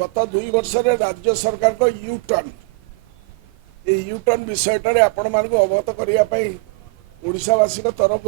गत 2 वर्ष राज्य सरकार को यूटर्न ये यूटर्न विषयटार आपण मानक अवगत करने ओडावासी तरफ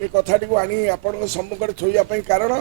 ये कथाटी को आनी आपण सम्मुखें थोड़ाई कारण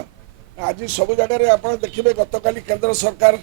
आज सब जगह आप देखिए गतकाली केंद्र सरकार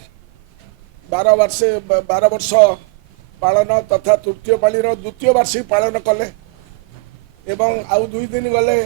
12 वर्ष पालन तथा तृतीय पालीर द्वितीय वार्षिक पालन कले एवं आउ 2 दिन गले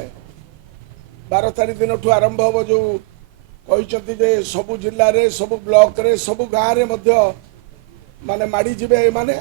12 तारीख दिन ठू आरंभ हम जो कहते जे सबु जिले में सबु ब्लॉक रे सबु गाँव में माने माड़ी जीवे माने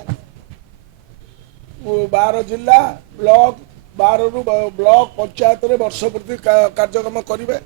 12 जिला ब्लॉक 12 रु ब्लॉक पंचायत रे वर्षपूर्ति कार्यक्रम करेंगे।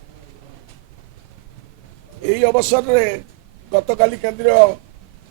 यही अवसर में गतकाली केंद्रीय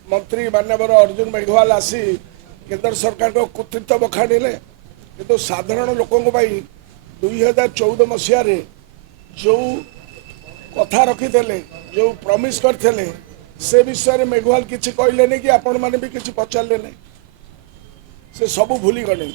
मंत्री माननीय अर्जुन मेघवाल आसी केंद्र सरकार को कृतित्व बखाणिले किंतु साधारण लोकों 2014 मसीह जो कथा रखी जो प्रमिश करते से विषय में मेघवाल किसी कहले नहीं कि आपण मैंने भी किसी पचारे नहीं से सब भूली गले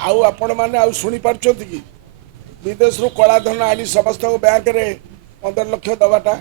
आउ आपण मैंने आउ शुणी पार्छंती कि विदेश रु कलाधन आनी समस्त बैंक रे 15 लाख दवाटा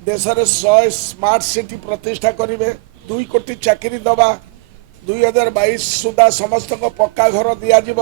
देश में 100 स्मार्ट सिटी प्रतिष्ठा करेंगे 2 कोटी चाकरी दबा 2022 सुधा समस्त को पक्का घर दिज्व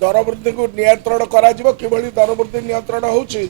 दर वृद्धि को नियंत्रण करा किभली दर वृद्धि नियंत्रण होची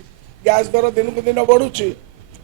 गैस दर दिन को दिन बढ़ुची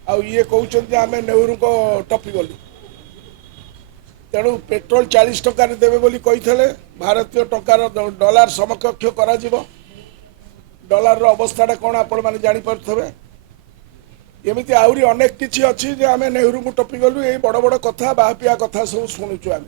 आउ ये कहते आम नेहरू को टपी गलु तेणु पेट्रोल 40 टकर देवे बोली कही भारतीय टंकार डॉलर समकक्ष करा डॉलर अवस्था कौन आपण मैंने जापे एमती आहरी अनेक किसी अच्छी आम नेहरू को टपी गलु ये बड़ बड़ कथा बापिया कथा सब शुणुचु आम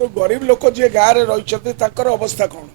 तो गरीब लोक जी गाँव में रही अवस्था कौन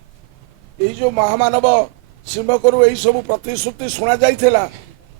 यही जो महामानव सिंहकरू यही सब प्रतिश्रुति शुणा जाइथिला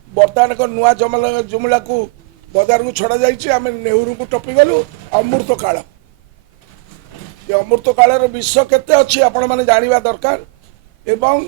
बर्तमान को नुआ जुमला को बजार को छड़ा जाम नेहरू को टपी गलु अमृत काल ये अमृत कालर विश्व केते अच्छी आपण मैंने जाना दरकार एवं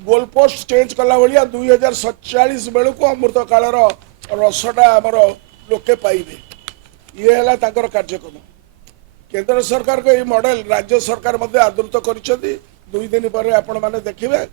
गोलपोस्ट चेंज कला भाया 2047 बेलू को अमृत कालर रसटा आमर लोके पाइबे ये है कार्यक्रम केंद्र सरकार को ये मॉडल राज्य सरकार मध्य आदृत कर 2 दिन पर आपण मैंने देखिए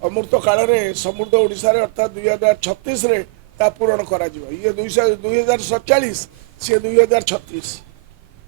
अमृत काल में समृद्ध ओडिशा रे अर्थात 2036 रे ता पूरण करा जिवो ये 2047 से 2036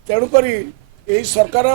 तेणुक यही सरकार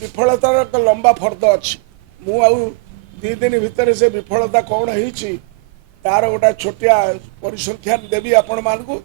विफलतार एक लंबा फर्द अच्छी मु आउ 2 दिन भितर से विफलता कौन होती तार गोटा छोटिया परिसंख्यान देवी आपण मानकु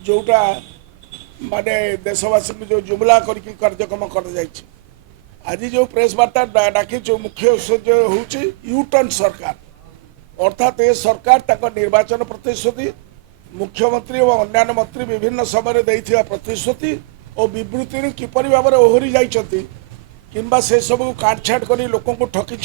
जोटा माने देशवासी को जो जुमला करके कार्यक्रम कर जाइए आज जो प्रेस वार्ता डाकी जो मुख्य हूँ यूटर्न सरकार अर्थात ये सरकार तक निर्वाचन प्रतिश्रुति मुख्यमंत्री और अन्य मंत्री विभिन्न समय देइथिया प्रतिश्रुति और विवृत्ति किपरि भाव में ओहरी जाइछंती किंबा से सब काटछाट कर लोक को ठकी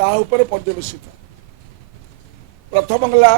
पर्यवेसित प्रथम गला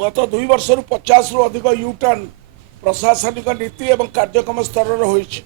गत 2 वर्ष 50 रु अधिक यूटर्न प्रशासनिक नीति और कार्यक्रम स्तर होइछि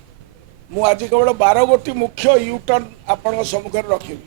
मु आज केवल 12 गोटी मुख्य यूटर्न आपण सम्मुखें रखी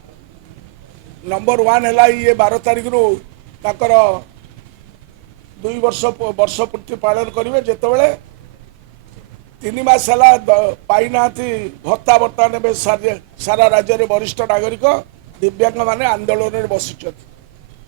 नंबर 1 है ये 12 तारीख रु ताकर 2 वर्ष पूर्ति पालन करेंगे जितेबले 3 मास है पाई ना भत्ता बर्तमान सारा राज्य में वरिष्ठ नागरिक दिव्यांग माने आंदोलन में बसी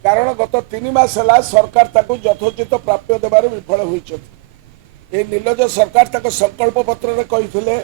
कारण गत 3 मास है सरकार ताको यथोचित प्राप्य देवार विफल होती निर्लज सरकार तक संकल्प पत्र कही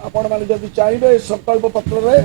आपण माने जदि चाहिए संकल्प पत्र रे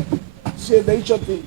से देइछथि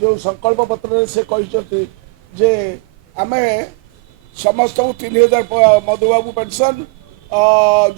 जो संकल्प पत्र रे से कही जे आमे समस्त 3000 मधुबाबू पेंशन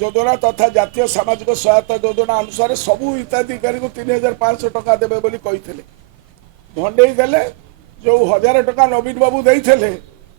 योजना तथा जातीय सामाजिक सहायता योजना अनुसार सबू हिताधिकारी को 3500 टका देवे बोली कही भंडे देले जो 1000 टका नवीन बाबू देइथिले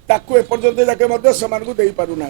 ताकू एपर्यंत जाके मध्य समान को देई पारु ना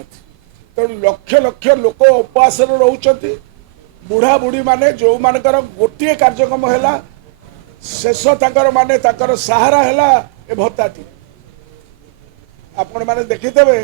तेणु लक्ष लक्ष लोक उपवास रोचती बुढ़ा बुढ़ी माने जो मानकर गोटे कार्यक्रम है शेष तकर माने तकर सहारा है ए भत्ताटी आपण माने देखिदेवे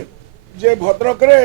जे भद्रक रे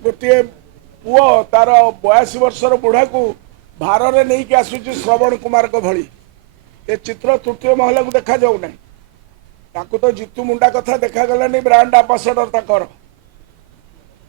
गोटे पुओ तार 82 वर्षर बुढ़ा को भार रे नहीं कि आसुची श्रवण कुमार को भली ए चित्र तृतीय महला को देखा जाऊ ना ताकू तो जीतू मुंडा कथा देखा गलानी ब्रांड आंबासाडर ताकर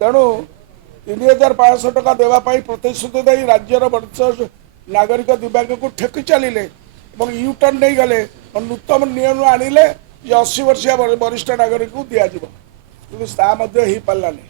तेणु 3500 टका देवाई प्रतिश्रुति दे राज्यर वरिष्ठ नागरिक दिव्यांग को ठेकी चलिए यूटर्न नहीं गले नूतन नियम आनिले ଯେ 80 ବର୍ଷିଆ ବରିଷ୍ଠ ନାଗରିକକୁ ଦିଆଯିବ, କିନ୍ତୁ ତାହା ମଧ୍ୟ ହେଇପାରିଲାନି।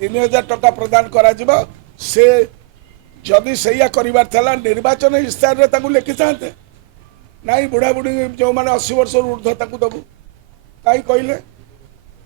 3000 ଟଙ୍କା ପ୍ରଦାନ କରାଯିବ। ସେ ଯଦି ସେଇଆ କରିବାର ଥିଲା ନିର୍ବାଚନ ଇସ୍ତାହାରରେ ତାଙ୍କୁ ଲେଖିଥାନ୍ତେ, ନାଇଁ ବୁଢ଼ାବୁଢ଼ୀ ଯେଉଁମାନେ 80 ବର୍ଷରୁ ଉର୍ଦ୍ଧ୍ୱ ତାଙ୍କୁ ଦେବୁ, କାହିଁ କହିଲେ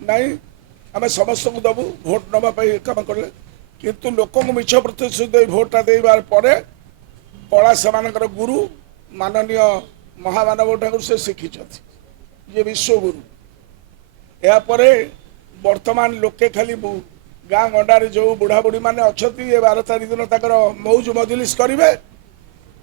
ନାଇଁ ଆମେ ସମସ୍ତଙ୍କୁ ଦେବୁ ଭୋଟ ନେବା ପାଇଁ କାମ କଲେ। କିନ୍ତୁ ଲୋକଙ୍କୁ ମିଛ ପ୍ରତିଶ୍ରୁତି ଦେଇ ଭୋଟଟା ଦେବାର ପରେ କଳା ସେମାନଙ୍କର ଗୁରୁ ମାନନୀୟ ମହାମାନବ ଠାରୁ ସେ ଶିଖିଛନ୍ତି, ଯିଏ ବିଶ୍ୱଗୁରୁ। ଏହାପରେ ବର୍ତ୍ତମାନ ଲୋକେ ଖାଲି ଗାଁ ଗଣ୍ଡାରେ ଯେଉଁ ବୁଢ଼ାବୁଢ଼ୀ ମାନେ ଅଛନ୍ତି ଏ 12 ତାରିଖ ଦିନ ତାଙ୍କର ମୌଜ ମଜଲିସ୍ କରିବେ।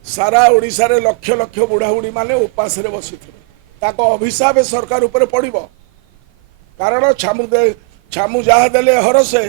ସାରା ଓଡ଼ିଶାରେ ଲକ୍ଷ ଲକ୍ଷ ବୁଢ଼ାବୁଢ଼ୀ ମାନେ ଉପାସରେ ବସିଥିବେ। ତାଙ୍କ ଅଭିଶାପ ସରକାର ଉପରେ ପଡ଼ିବ। କାରଣ ଛାମୁ ଯାହା ଦେଲେ ହରସେ,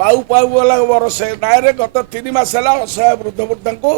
ପାଉ ପାଉ ଗଲା ବରସେ ନାଁରେ ଗତ 3 ମାସ ହେଲା ଅସହାୟ ବୃଦ୍ଧ ବୃଦ୍ଧାଙ୍କୁ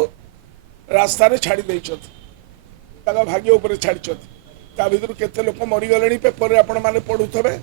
ରାସ୍ତାରେ ଛାଡ଼ି ଦେଇଛନ୍ତି, ତାଙ୍କ ଭାଗ୍ୟ ଉପରେ ଛାଡ଼ିଛନ୍ତି। ତା ଭିତରୁ କେତେ ଲୋକ ମରିଗଲେଣି ପେପରରେ ଆପଣମାନେ ପଢ଼ୁଥିବେ।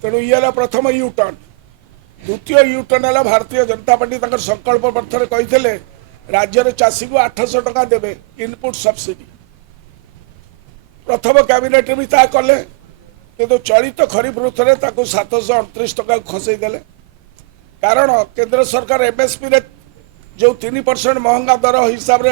ତେଣୁ ଇଏ ହେଲା ପ୍ରଥମ ୟୁଟର୍ନ। ଦ୍ୱିତୀୟ ୟୁଟର୍ନ ହେଲା ଭାରତୀୟ ଜନତା ପାର୍ଟି ତାଙ୍କର ସଂକଳ୍ପ ପତ୍ରରେ କହିଥିଲେ ରାଜ୍ୟର ଚାଷୀକୁ 800 ଟଙ୍କା ଦେବେ ଇନପୁଟ ସବସିଡି। ପ୍ରଥମ କ୍ୟାବିନେଟ୍ରେ ବି ତାହା କଲେ, କିନ୍ତୁ ଚଳିତ ଖରିଫ ଋତୁରେ ତାକୁ 738 ଟଙ୍କାକୁ ଖସେଇ ଦେଲେ। କାରଣ କେନ୍ଦ୍ର ସରକାର MSPରେ ଯେଉଁ 3% ମହଙ୍ଗା ଦର ହିସାବରେ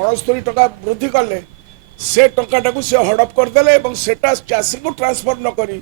69 ଟଙ୍କା ବୃଦ୍ଧି କଲେ, ସେ ଟଙ୍କାଟାକୁ ସେ ହଡପ କରିଦେଲେ ଏବଂ ସେଟା ଚାଷୀକୁ ଟ୍ରାନ୍ସଫର ନ କରି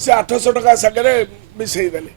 ସେ 800 ଟଙ୍କା ସାଙ୍ଗରେ ମିଶାଇ ଦେଲେ।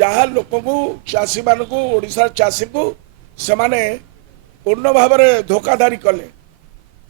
ଯାହା ଲୋକଙ୍କୁ ଚାଷୀମାନଙ୍କୁ ଓଡ଼ିଶାର ଚାଷୀକୁ ସେମାନେ ପୂର୍ଣ୍ଣ ଭାବରେ ଧୋକାଧାରୀ କଲେ।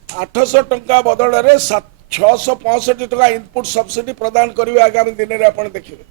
800 ଟଙ୍କା ବଦଳରେ 665 ଟଙ୍କା ଇନପୁଟ ସବସିଡି ପ୍ରଦାନ କରିବେ ଆଗାମୀ ଦିନରେ, ଆପଣ ଦେଖିବେ।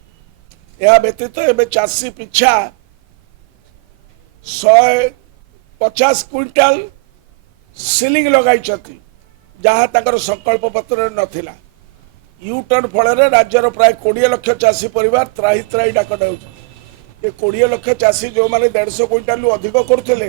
ଏହା ବ୍ୟତୀତ ଏବେ ଚାଷୀ ପିଛା 150 କ୍ୱିଣ୍ଟାଲ ସିଲିଂ ଲଗାଇଛନ୍ତି, ଯାହା ତାଙ୍କର ସଂକଳ୍ପ ପତ୍ରରେ ନଥିଲା। ୟୁଟର୍ନ ଫଳରେ ରାଜ୍ୟର ପ୍ରାୟ 20 ଲକ୍ଷ ଚାଷୀ ପରିବାର ତ୍ରାହି ତ୍ରାହି ଡାକ ଦେଉଛନ୍ତି। ଏ 20 ଲକ୍ଷ ଚାଷୀ ଯେଉଁମାନେ 150 କ୍ୱିଣ୍ଟାଲରୁ ଅଧିକ କରୁଥିଲେ,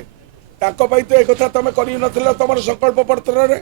ତାଙ୍କ ପାଇଁ ତ ଏକଥା ତମେ କରିନଥିଲ ତମର ସଂକଳ୍ପ ପତ୍ରରେ।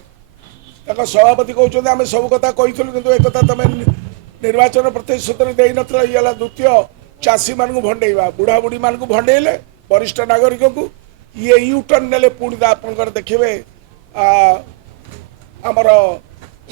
ତାଙ୍କ ସଭାପତି କହୁଛନ୍ତି ଆମେ ସବୁ କଥା କହିଥିଲୁ, କିନ୍ତୁ ଏକଥା ତମେ ନିର୍ବାଚନ ପ୍ରତିଶ୍ରୁତିରେ ଦେଇନଥିଲ। ଇଏ ହେଲା ଦ୍ୱିତୀୟ ଚାଷୀମାନଙ୍କୁ ଭଣ୍ଡେଇବା। ବୁଢ଼ାବୁଢ଼ୀମାନଙ୍କୁ ଭଣ୍ଡେଇଲେ, ବରିଷ୍ଠ ନାଗରିକଙ୍କୁ। ଇଏ ୟୁଟର୍ନ ନେଲେ ପୁଣି ଆପଣଙ୍କର ଦେଖିବେ ଆମର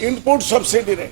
ଇନପୁଟ ସବସିଡିରେ।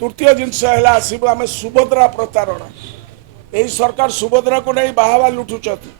ତୃତୀୟ ଜିନିଷ ହେଲା ଆସିବୁ ଆମେ ସୁଭଦ୍ରା ପ୍ରତାରଣା। ଏହି ସରକାର ସୁଭଦ୍ରାକୁ ନେଇ ବାହାବା ଲୁଟୁଛନ୍ତି,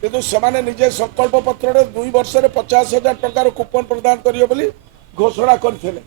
କିନ୍ତୁ ସେମାନେ ନିଜେ ସଂକଳ୍ପ ପତ୍ରରେ 2 ବର୍ଷରେ 50,000 ଟଙ୍କାର କୁପନ ପ୍ରଦାନ କରିବେ ବୋଲି ଘୋଷଣା କରିଥିଲେ।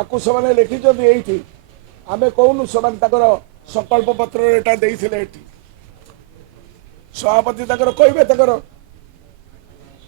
ଆକୁ ସେମାନେ ଲେଖିଛନ୍ତି ଏଇଠି, ଆମେ କହୁନୁ, ସେମାନେ ତାଙ୍କର ସଂକଳ୍ପ ପତ୍ରରେ ଏଟା ଦେଇଥିଲେ। ଏଠି ସଭାପତି ତାଙ୍କର କହିବେ ତାଙ୍କର,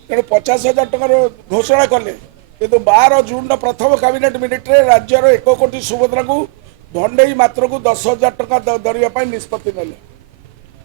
ତେଣୁ 50,000 ଟଙ୍କାର ଘୋଷଣା କଲେ, କିନ୍ତୁ 12 ଜୁନର ପ୍ରଥମ କ୍ୟାବିନେଟ୍ ମିଟିଂରେ ରାଜ୍ୟର 1 କୋଟି ସୁଭଦ୍ରାକୁ ଭଣ୍ଡେଇ ମାତ୍ରକୁ 10,000 ଟଙ୍କା ଧରିବା ପାଇଁ ନିଷ୍ପତ୍ତି ନେଲେ।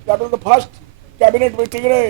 That was the first cabinet ମିଟିଂରେ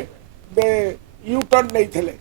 ୟୁଟର୍ନ ନେଇଥିଲେ।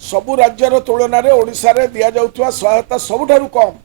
ସବୁ ରାଜ୍ୟର ତୁଳନାରେ ଓଡ଼ିଶାରେ ଦିଆଯାଉଥିବା ସହାୟତା ସବୁଠାରୁ କମ୍।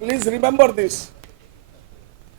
Please remember this.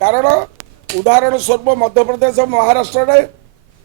କାରଣ ଉଦାହରଣ ସ୍ୱରୂପ ମଧ୍ୟପ୍ରଦେଶ ଓ ମହାରାଷ୍ଟ୍ରରେ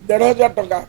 1,500 ଟଙ୍କା,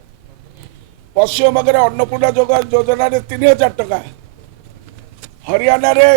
ପଶ୍ଚିମବଙ୍ଗରେ ଅନ୍ନପୂର୍ଣ୍ଣା ଯୋଜନାରେ 3,000 ଟଙ୍କା, ହରିୟାଣାରେ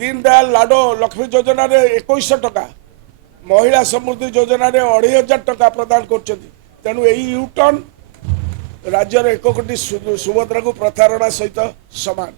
ଦୀନ ଦୟାଲ ଲାଡୋ ଲକ୍ଷ୍ମୀ ଯୋଜନାରେ 2100 ଟଙ୍କା, ମହିଳା ସମୃଦ୍ଧି ଯୋଜନାରେ 2,500 ଟଙ୍କା ପ୍ରଦାନ କରୁଛନ୍ତି। ତେଣୁ ଏହି ୟୁଟର୍ନ ରାଜ୍ୟର 1 କୋଟି ସୁଭଦ୍ରାକୁ ପ୍ରତାରଣା ସହିତ ସମାନ।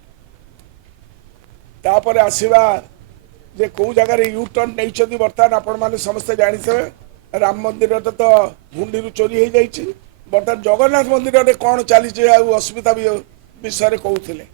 ତାପରେ ଆସିବା ଯେ କେଉଁ ଜାଗାରେ ୟୁଟର୍ନ ନେଇଛନ୍ତି ବର୍ତ୍ତମାନ ଆପଣମାନେ ସମସ୍ତେ ଜାଣିଥିବେ। ରାମ ମନ୍ଦିରରେ ତ ହୁଣ୍ଡିରୁ ଚୋରି ହେଇଯାଇଛି। ବର୍ତ୍ତମାନ ଜଗନ୍ନାଥ ମନ୍ଦିରରେ କ'ଣ ଚାଲିଛି ଆଉ ଅସୁବିଧା ବିଷୟରେ କହୁଥିଲେ।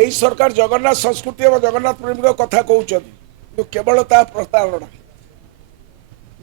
ଏହି ସରକାର ଜଗନ୍ନାଥ ସଂସ୍କୃତି ଏବଂ ଜଗନ୍ନାଥ ପ୍ରେମୀଙ୍କ କଥା କହୁଛନ୍ତି, କିନ୍ତୁ କେବଳ ତାହା ପ୍ରତାରଣା।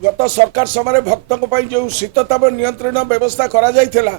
ଗତ ସରକାର ସମୟରେ ଭକ୍ତଙ୍କ ପାଇଁ ଯେଉଁ ଶୀତତାପ ନିୟନ୍ତ୍ରଣ ବ୍ୟବସ୍ଥା କରାଯାଇଥିଲା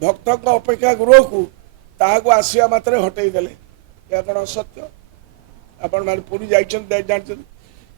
ଭକ୍ତଙ୍କ ଅପେକ୍ଷା ଗୃହକୁ, ତାହାକୁ ଆସିବା ମାତ୍ରେ ହଟେଇ ଦେଲେ। ଏହା କ'ଣ ସତ୍ୟ? ଆପଣମାନେ ପୁରୀ ଯାଇଛନ୍ତି, ଜାଣିଛନ୍ତି।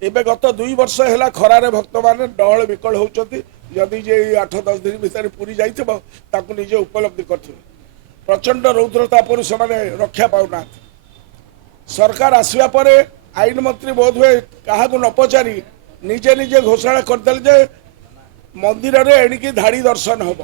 ଏବେ ଗତ 2 ବର୍ଷ ହେଲା ଖରାରେ ଭକ୍ତମାନେ ଡହଳ ବିକଳ ହେଉଛନ୍ତି। ଯଦି ଯେ 8-10 ଦିନ ଭିତରେ ପୁରୀ ଯାଇଥିବ ତାକୁ ନିଜେ ଉପଲବ୍ଧି କରିଥିବେ। ପ୍ରଚଣ୍ଡ ରୌଦ୍ର ତାପରୁ ସେମାନେ ରକ୍ଷା ପାଉନାହାନ୍ତି। ସରକାର ଆସିବା ପରେ ଆଇନ ମନ୍ତ୍ରୀ ବୋଧହୁଏ କାହାକୁ ନ ପଚାରି ନିଜେ ନିଜେ ଘୋଷଣା କରିଦେଲେ ଯେ ମନ୍ଦିରରେ ଏଣିକି ଧାଡ଼ି ଦର୍ଶନ ହେବ।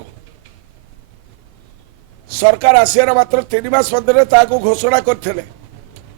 ସରକାର ଆସିବାର ମାତ୍ର 3 ମାସ ମଧ୍ୟରେ ତାହାକୁ ଘୋଷଣା କରିଥିଲେ।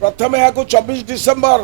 ପ୍ରଥମେ ଏହାକୁ 24 ଡିସେମ୍ବର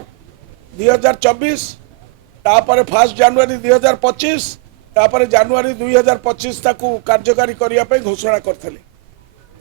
2024, ତାପରେ 1 ଜାନୁଆରୀ 2025, ତାପରେ ଜାନୁଆରୀ 2025 ତାକୁ କାର୍ଯ୍ୟକାରୀ କରିବା ପାଇଁ ଘୋଷଣା କରିଥିଲେ।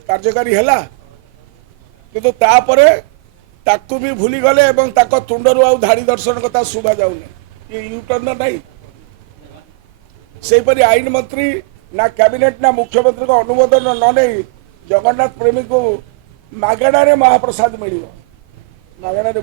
କାର୍ଯ୍ୟକାରୀ ହେଲା କିନ୍ତୁ ତାପରେ ତାକୁ ବି ଭୁଲି ଗଲେ ଏବଂ ତାଙ୍କ ତୁଣ୍ଡରୁ ଆଉ ଧାଡ଼ି ଦର୍ଶନ କଥା ଶୁଭା ଯାଉନି ये यूटर्न नहीं सेपरी आईन मंत्री ना कैबिनेट ना मुख्यमंत्री को अनुमोदन न नहीं जगन्नाथ प्रेमी को मागणारे महाप्रसाद मिल मागणारे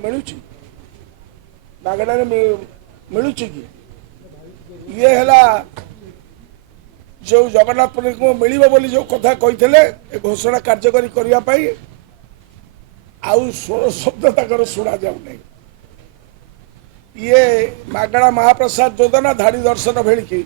मागणारे मिलूँ कि ये है जो जगन्नाथ प्रेमी को मिल बोली जो कथा कही घोषणा कार्यकारी करने आउ शब्द तक शुणा जाऊ नहीं ये मागणा महाप्रसाद योजना धाड़ी दर्शन भेड़िकी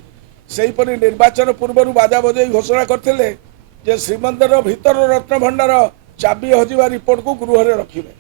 सेहीपरि निर्वाचन पूर्व बाजा बजे घोषणा करते श्रीमंदिर भीतर रत्न भंडार चाबी हजिबा रिपोर्ट को गृह में रखिए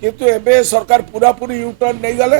किंतु एबे सरकार पूरा पूरी यूटर्न नहीं गले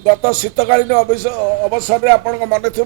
गत शीतकालीन अवसर में आपण मन थी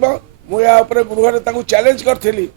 मुझे गृह में चैलेंज करी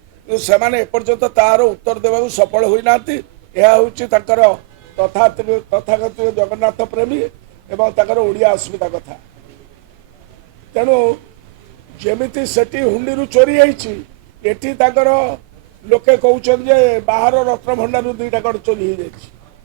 एपर्यंत तार उत्तर देवा सफल होना हूँ तथाकथित जगन्नाथ प्रेमी एवं ताकर ओडिया अस्मिता कथा तेणु जमीती सेठी हुंडी चोरी एठी ताकर लोके कहते बाहर रत्न भंडार दुईटा कड़ चोरी हो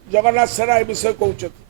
जगन्नाथ सेना ए विषय कहते